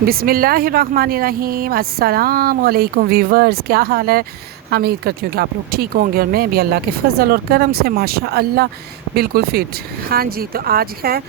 बिस्मिल्लाहिर्रहमानिर्रहीम। अस्सलाम वालेकुम वीवर्स, क्या हाल है। उम्मीद करती हूँ कि आप लोग ठीक होंगे और मैं भी अल्लाह के फ़ज़ल और करम से माशाअल्लाह बिल्कुल फ़िट। हाँ जी, तो आज है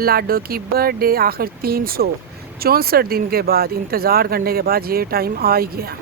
लाडो की बर्थडे। आखिर 364 दिन के बाद, इंतज़ार करने के बाद ये टाइम आ ही गया।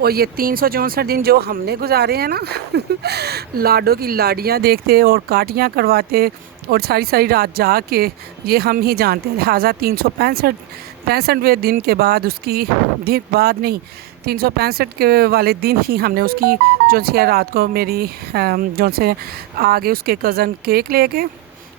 और ये 364 दिन जो हमने गुजारे हैं ना लाडो की लाड़ियाँ देखते और काटियाँ करवाते और सारी सारी रात जाग के, ये हम ही जानते हैं। लिहाजा 365वें दिन के बाद, उसकी दिन बाद नहीं, 365 के वाले दिन ही हमने उसकी जो से रात को मेरी जो से आगे उसके कज़न केक लेके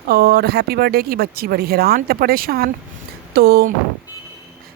और हैप्पी बर्थडे की। बच्ची बड़ी हैरान थे, परेशान। तो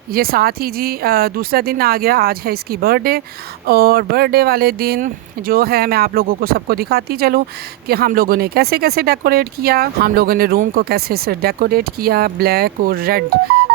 ये साथ ही जी दूसरा दिन आ गया, आज है इसकी बर्थडे। और बर्थडे वाले दिन जो है मैं आप लोगों को सबको दिखाती चलूँ कि हम लोगों ने कैसे कैसे डेकोरेट किया। हम लोगों ने रूम को कैसे से डेकोरेट किया, ब्लैक और रेड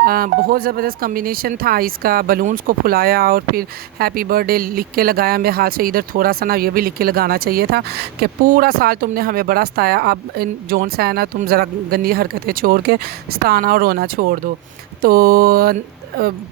बहुत ज़बरदस्त कम्बिनेशन था इसका। बलून्स को फुलाया और फिर हैप्पी बर्थडे लिख के लगाया। मेरे हाथ से इधर थोड़ा सा ना ये भी लिख के लगाना चाहिए था कि पूरा साल तुमने हमें बड़ा सताया, अब जोन सा है ना तुम ज़रा गंदी हरकतें छोड़ के सताना और रोना छोड़ दो। तो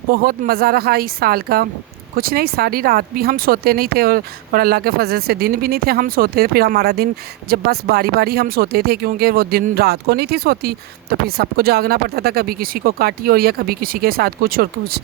बहुत मज़ा रहा इस साल का। कुछ नहीं, सारी रात भी हम सोते नहीं थे और अल्लाह के फजल से दिन भी नहीं थे हम सोते। फिर हमारा दिन जब बस बारी बारी हम सोते थे, क्योंकि वो दिन रात को नहीं थी सोती, तो फिर सबको जागना पड़ता था। कभी किसी को काटी और या कभी किसी के साथ कुछ और कुछ।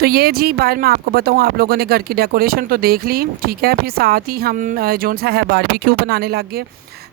तो ये जी बाहर मैं आपको बताऊँ, आप लोगों ने घर की डेकोरेशन तो देख ली, ठीक है। फिर साथ ही हम जोन सा है बारबेक्यू बनाने लग गए,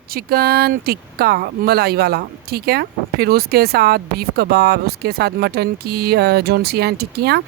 चिकन टिक्का मलाई वाला, ठीक है। फिर उसके साथ बीफ कबाब, उसके साथ मटन की जोन सी हैं टिक्कियाँ,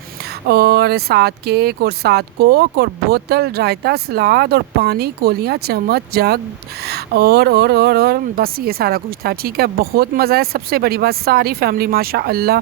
और साथ केक और साथ कोक और बोतल, रायता, सलाद और पानी, कोलियाँ, चम्मच, जग और बस ये सारा कुछ था, ठीक है। बहुत मज़ा है। सबसे बड़ी बात, सारी फैमिली माशाअल्लाह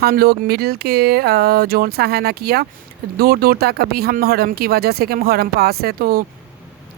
हम लोग मिल के जोन सा है ना किया। दूर दूर तक अभी हम मुहर्रम की वजह से कि मुहर्रम पास है तो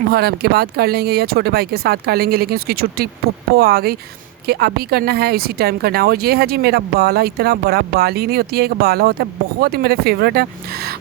मुहर्रम के बाद कर लेंगे या छोटे भाई के साथ कर लेंगे, लेकिन उसकी छुट्टी पुप्पो आ गई कि अभी करना है, इसी टाइम करना है। और ये है जी मेरा बाला। इतना बड़ा बाल ही नहीं होती है, एक बाला होता है, बहुत ही मेरे फेवरेट है।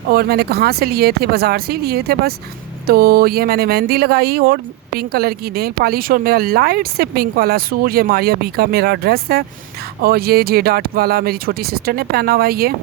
और मैंने कहाँ से लिए थे, बाज़ार से ही लिए थे बस। तो ये मैंने मेहंदी लगाई और पिंक कलर की नेल पॉलिश और मेरा लाइट से पिंक वाला सूट, ये मारिया बी का मेरा ड्रेस है। और ये जे डार्ट वाला मेरी छोटी सिस्टर ने पहना हुआ है ये।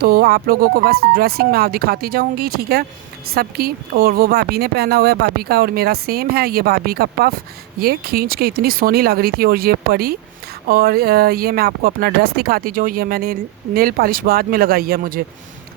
तो आप लोगों को बस ड्रेसिंग में आप दिखाती जाऊंगी, ठीक है, सबकी। और वो भाभी ने पहना हुआ है, भाभी का और मेरा सेम है। ये भाभी का पफ़, ये खींच के इतनी सोनी लग रही थी और ये पड़ी। और ये मैं आपको अपना ड्रेस दिखाती जाऊँ, ये मैंने नेल पॉलिश बाद में लगाई है मुझे।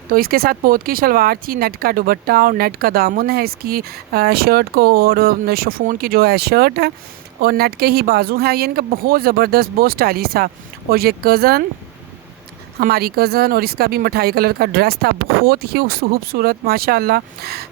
तो इसके साथ पोत की शलवार थी, नेट का दुपट्टा और नेट का दामन है इसकी शर्ट को, और शिफॉन की जो है शर्ट है, और नेट के ही बाजू हैं। ये इनका बहुत ज़बरदस्त, बहुत स्टाइलिश था। और ये कज़न, हमारी कज़न, और इसका भी मिठाई कलर का ड्रेस था, बहुत ही खूबसूरत माशाल्लाह।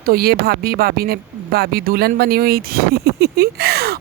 तो ये भाभी दुल्हन बनी हुई थी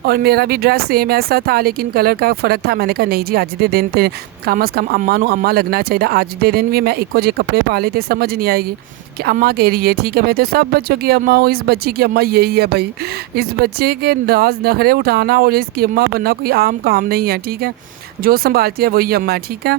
और मेरा भी ड्रेस सेम ऐसा था, लेकिन कलर का फ़र्क था। मैंने कहा नहीं जी, अज दे दिन ते कम अज़ कम अम्मा नू अम्मा लगना चाहिए। अज दे दिन भी मैं इको जे कपड़े पा लेते, समझ नहीं आएगी कि अम्मा कह रही है, ठीक है। मैं तो सब बच्चों की अम्मा हूँ, इस बच्ची की अम्मा यही है भाई। इस बच्चे के नाज नखरे उठाना और इसकी अम्मा बनना कोई आम काम नहीं है, ठीक है। जो संभालती है वही अम्मा है, ठीक है।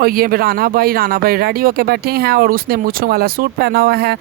और ये राना भाई रेडी होके बैठे हैं और उसने मूँछों वाला सूट पहना हुआ है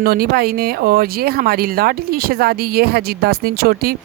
नोनी भाई ने। और ये हमारी लाडली शहज़ादी, ये है जी 10 दिन छोटी।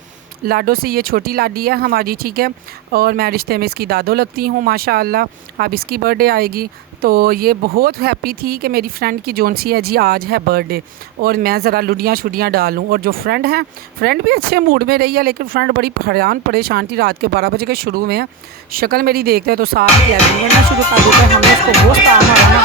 लाडो से ये छोटी लाडी है हमारी, ठीक है। और मैं रिश्ते में इसकी दादो लगती हूँ माशाअल्लाह। अब इसकी बर्थडे आएगी, तो ये बहुत हैप्पी थी कि मेरी फ्रेंड की जोन सी है जी आज है बर्थडे, और मैं ज़रा लुडियाँ शुडियाँ डालूँ। और जो फ्रेंड है, फ्रेंड भी अच्छे मूड में रही है, लेकिन फ्रेंड बड़ी हैरान परेशान थी। रात के 12 बजे के शुरू में शक्ल मेरी देखते हैं तो साथ करना शुरू कर देते हैं। हमने उसको बहुत काम मारा ना,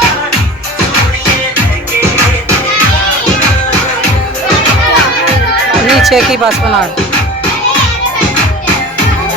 नीचे की बस बना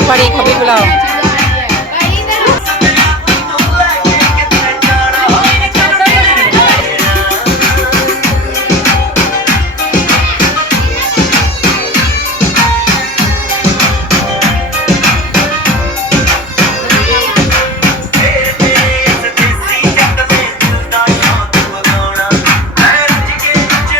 बड़ी कभी बुलाओ।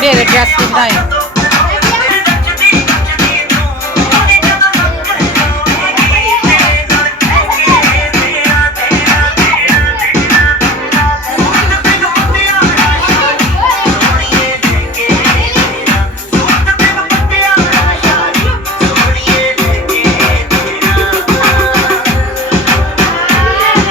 मेरे ड्रेस की बनाए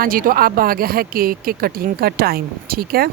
हाँ जी, तो अब आ गया है केक के कटिंग का टाइम, ठीक है।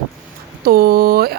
तो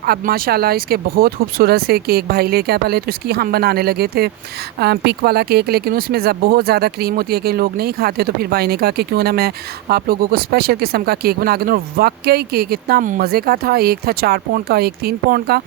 अब माशाल्लाह इसके बहुत खूबसूरत से केक भाई लेके आए। पहले तो इसकी हम बनाने लगे थे पिक वाला केक, लेकिन उसमें बहुत ज़्यादा क्रीम होती है, कई लोग नहीं खाते, तो फिर भाई ने कहा कि क्यों ना मैं आप लोगों को स्पेशल किस्म का केक बना के दूँ। और वाकई केक इतना मज़े का था, एक था 4 पाउंड का, एक 3 पाउंड का,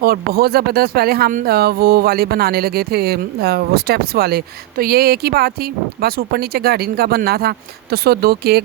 और बहुत ज़बरदस्त। पहले हम वो वाले बनाने लगे थे वो स्टेप्स वाले, तो ये एक ही बात थी, बस ऊपर नीचे गार्डन का बनना था। तो 2 केक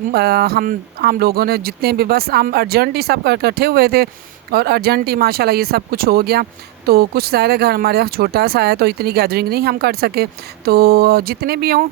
हम लोगों ने जितने भी, बस हम अर्जेंट ही सब इकट्ठे हुए थे और अर्जेंट ही माशाल्लाह ये सब कुछ हो गया। तो कुछ ज़ाहिर है घर हमारे यहाँ छोटा सा है, तो इतनी गैदरिंग नहीं हम कर सके। तो जितने भी हों,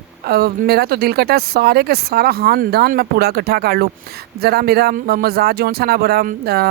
मेरा तो दिल करता है सारे के सारा ख़ानदान मैं पूरा इकट्ठा कर लूँ। ज़रा मेरा मजाज जो सा ना बड़ा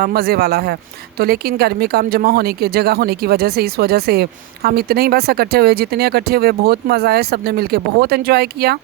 मज़े वाला है, तो लेकिन घर में काम जमा होने की जगह होने की वजह से, इस वजह से हम इतने ही बस इकट्ठे हुए। जितने इकट्ठे हुए बहुत मज़ा आया, सब ने मिल के बहुत इन्जॉय किया।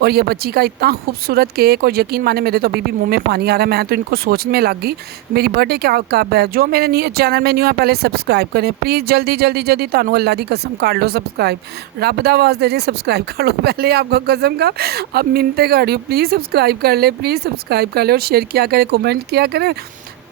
और ये बच्ची का इतना खूबसूरत केक, और यकीन माने मेरे तो अभी भी मुंह में पानी आ रहा है। मैं तो इनको सोचने में लग गई मेरी बर्थडे क्या कब है। जो मेरे न्यू चैनल में न्यू है पहले सब्सक्राइब करें प्लीज़, जल्दी जल्दी जल्दी, तानू अल्लाह दी कसम कर लो सब्सक्राइब, रब दा वास्ते जे सब्सक्राइब कर लो पहले, आपको कसम का अब मिनते कर रही हूँ, प्लीज़ सब्सक्राइब कर ले, प्लीज़ सब्सक्राइब कर ले, और शेयर किया करें, कमेंट किया करें,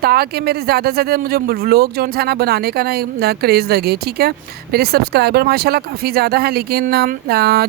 ताकि मेरे ज़्यादा से ज़्यादा मुझे व्लॉग जो है ना बनाने का ना क्रेज़ लगे, ठीक है। मेरे सब्सक्राइबर माशाल्लाह काफ़ी ज़्यादा हैं, लेकिन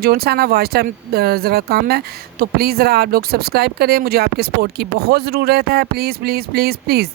जो है ना वॉच टाइम ज़रा कम है। तो प्लीज़ ज़रा आप लोग सब्सक्राइब करें, मुझे आपके सपोर्ट की बहुत ज़रूरत है। प्लीज़ प्लीज़ प्लीज़ प्लीज़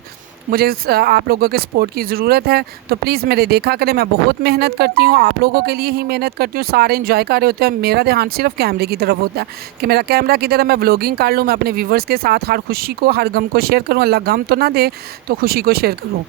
मुझे आप लोगों के सपोर्ट की ज़रूरत है, तो प्लीज़ मेरे देखा करें। मैं बहुत मेहनत करती हूँ, आप लोगों के लिए ही मेहनत करती हूँ। सारे एंजॉय कर रहे होते हैं, मेरा ध्यान सिर्फ कैमरे की तरफ होता है कि मेरा कैमरा किधर है, मैं व्लॉगिंग कर लूँ, मैं अपने व्यूवर्स के साथ हर खुशी को, हर गम को शेयर करूँ। अल्लाह गम तो ना दे, तो खुशी को शेयर करूँ।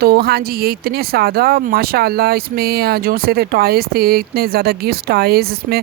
तो हाँ जी, ये इतने सादा माशाल्लाह, इसमें जो से थे टॉयज़ थे, इतने ज़्यादा गिफ्ट टॉयज़, इसमें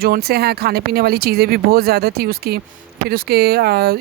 जोन से हैं खाने पीने वाली चीज़ें भी बहुत ज़्यादा थी उसकी। फिर उसके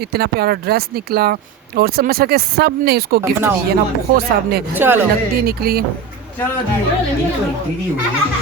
इतना प्यारा ड्रेस निकला, और समझ सके सब ने उसको गिफ्ट दिए ना, बहुत सब ने, नकदी निकली।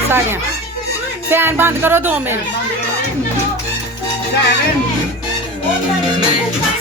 सारे फैन बंद करो 2 मिनट,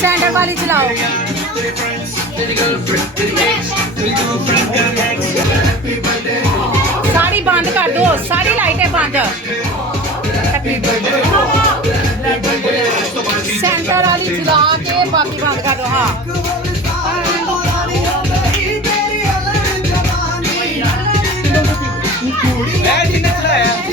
सैंडल वाली चलाओ। सारी बंद कर दो, सारी लाइटें बंद, सेंटर वाली चला के बाकी बंद कर दो। हाँ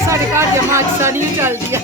साढ़े घर जमा अच्छा नहीं चल दिया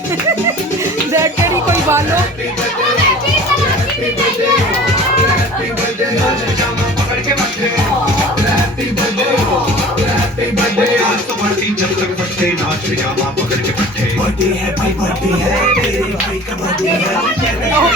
देख के नहीं कोई बालो।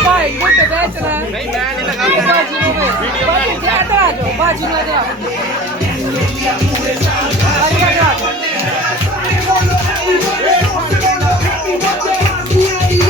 भाई मुझे बैच रहा है, नहीं मैं नहीं लगा बाजू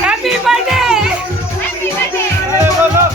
happy birthday, happy birthday,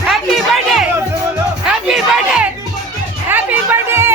happy birthday, happy birthday, happy birthday.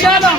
चलो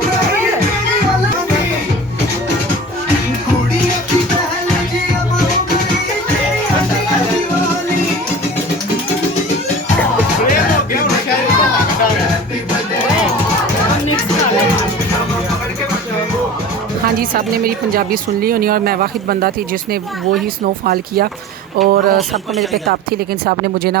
हाँ जी, सब ने मेरी पंजाबी सुन ली होनी और मैं वाहिद बंदा थी जिसने वो ही स्नोफॉल किया और सबको मेरे पे ताप थी, लेकिन सब ने मुझे ना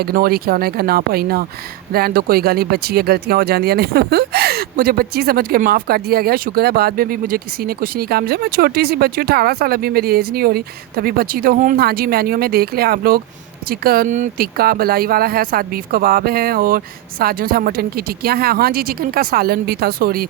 इग्नोर ही किया। उन्होंने कहा ना पाई ना, रहन दो, कोई गल नहीं, बच्ची है, गलतियाँ हो जाती ने मुझे बच्ची समझ के माफ़ कर दिया गया। शुक्र है बाद में भी मुझे किसी ने कुछ नहीं कहा। मुझे, मैं छोटी सी बच्ची, 18 साल, अभी मेरी एज नहीं हो रही, तभी बच्ची तो हूँ। हाँ जी, मेन्यू में देख लें आप लोग, चिकन टिक्का बलाई वाला है, साथ बीफ कबाब हैं और साथ जो है मटन की टिक्कियाँ हैं। हाँ जी, चिकन का सालन भी था, सॉरी,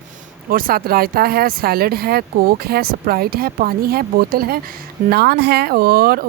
और साथ रायता है, सैलड है, कोक है, स्प्राइट है, पानी है, बोतल है, नान है और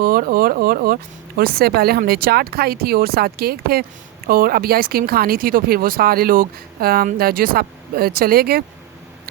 उससे पहले हमने चाट खाई थी और साथ केक थे और अभी आइसक्रीम खानी थी। तो फिर वो सारे लोग जो सब चले गए,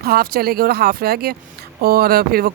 हाफ़ चले गए और हाफ़ रह गए और फिर वो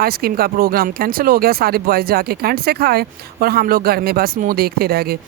आइसक्रीम का प्रोग्राम कैंसिल हो गया। सारे बॉयज़ जाके कैंट से खाए और हम लोग घर में बस मुंह देखते रह गए।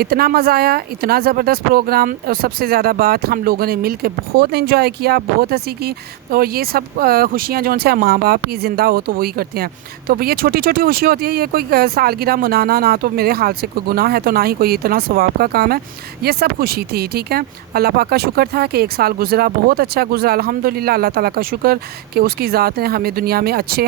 इतना मज़ा आया, इतना ज़बरदस्त प्रोग्राम, और सबसे ज़्यादा बात, हम लोगों ने मिल के बहुत इन्जॉय किया, बहुत हंसी की। और ये सब खुशियाँ जो उनसे माँ बाप की ज़िंदा हो तो वही करते हैं। तो ये छोटी छोटी खुशी होती है, ये कोई सालगिरह मनाना ना तो मेरे हाल से कोई गुनाह है, तो ना ही कोई इतना सवाब का काम है, ये सब खुशी थी। ठीक है, अल्लाह पाक का शुक्र था कि एक साल गुज़रा, बहुत अच्छा गुज़रा, अल्हम्दुलिल्लाह। अल्लाह ताला का शुक्र कि उसकी ज़ात ने हमें दुनिया में अच्छे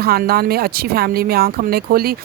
ख़ानदान में, अच्छी फैमिली में आँख हमने खोली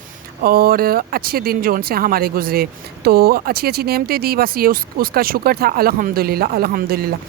और अच्छे दिन जो उनसे हमारे गुज़रे, तो अच्छी अच्छी नेमतें दी, बस ये उसका शुक्र था, अल्हम्दुलिल्लाह अल्हम्दुलिल्लाह।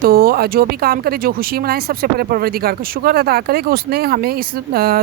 तो जो भी काम करे, जो खुशी मनाए, सबसे पहले परवरदिगार का शुक्र अदा करे कि उसने हमें इस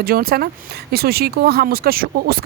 जो सा ना इस खुशी को, हम उसका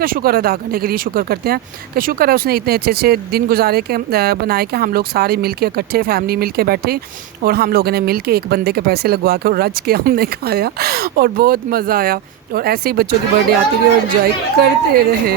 शुक्र अदा करने के लिए शुक्र करते हैं कि शुक्र है उसने इतने अच्छे अच्छे दिन गुजारे के बनाए कि हम लोग सारे मिल के इकट्ठे फैमिली मिल के बैठे और हम लोगों ने मिल के एक बंदे के पैसे लगवा के और रज के हमने खाया और बहुत मज़ा आया। और ऐसे ही बच्चों की बर्थडे आती रही और इन्जॉय करते रहे।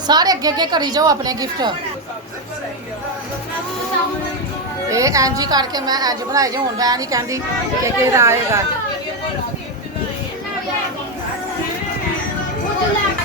सारे अगे अगे करी जाओ अपने गिफ्ट, ये इंज ही करके मैं इंज बनाए जो, हूँ मैं नहीं कहती कि आएगा।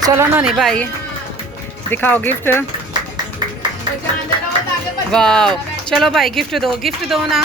चलो ना नहीं भाई, दिखाओ गिफ्ट। वाह, चलो भाई गिफ्ट दो ना।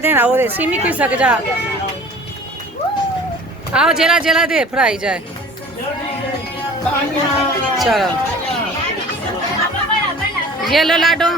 देना वो सिमी की सक जा, आओ जेला जेला दे फ्राई जाए। चलो ये लो लाडो,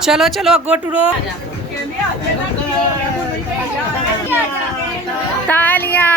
चलो चलो गो टूरो। तालियां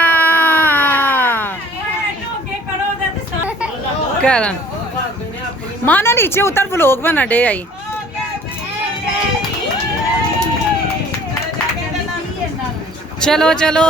कर मानो, नीचे उतर व्लॉग बना डे आई। चलो चलो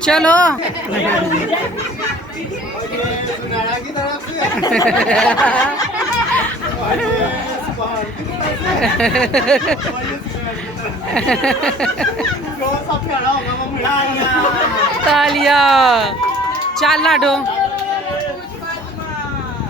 चलो तालिया, चल लाडो।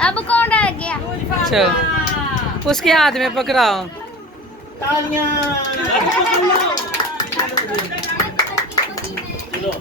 अब कौन रह गया? चलो उसके हाथ में पकड़ाओ।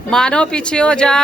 मानो पीछे हो जा।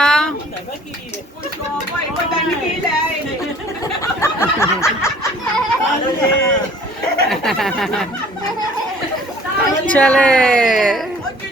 चले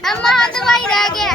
अम्मा दवाई रह गया।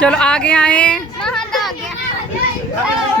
चलो आगे आए। महद आ गया।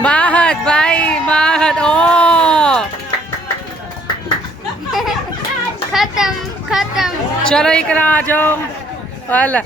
महद भाई, महद, ओ खत्म। चलो इकरा आ जाओ। वाला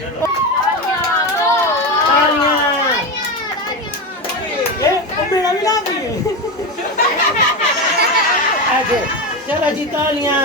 चलो जी तालियां।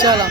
चलो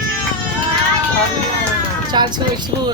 चल सूर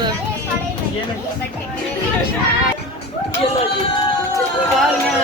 चलो जी तालियां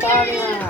तालियां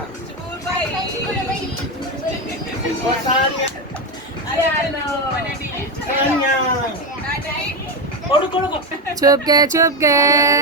चुप गए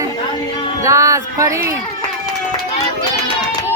राज फड़ी।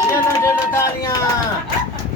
चलो तालियां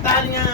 तालियां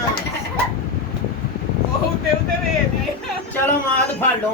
चलो मात फड़ लो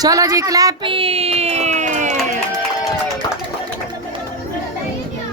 चलो जी क्लैपिंग।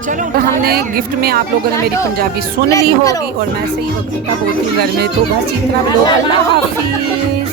चलो हमने गिफ्ट में आप लोगों ने मेरी पंजाबी सुन ली होगी और मैं सही वक्त का बोलती हूँ घर में, तो बस इतना। अल्लाह हाफिज़।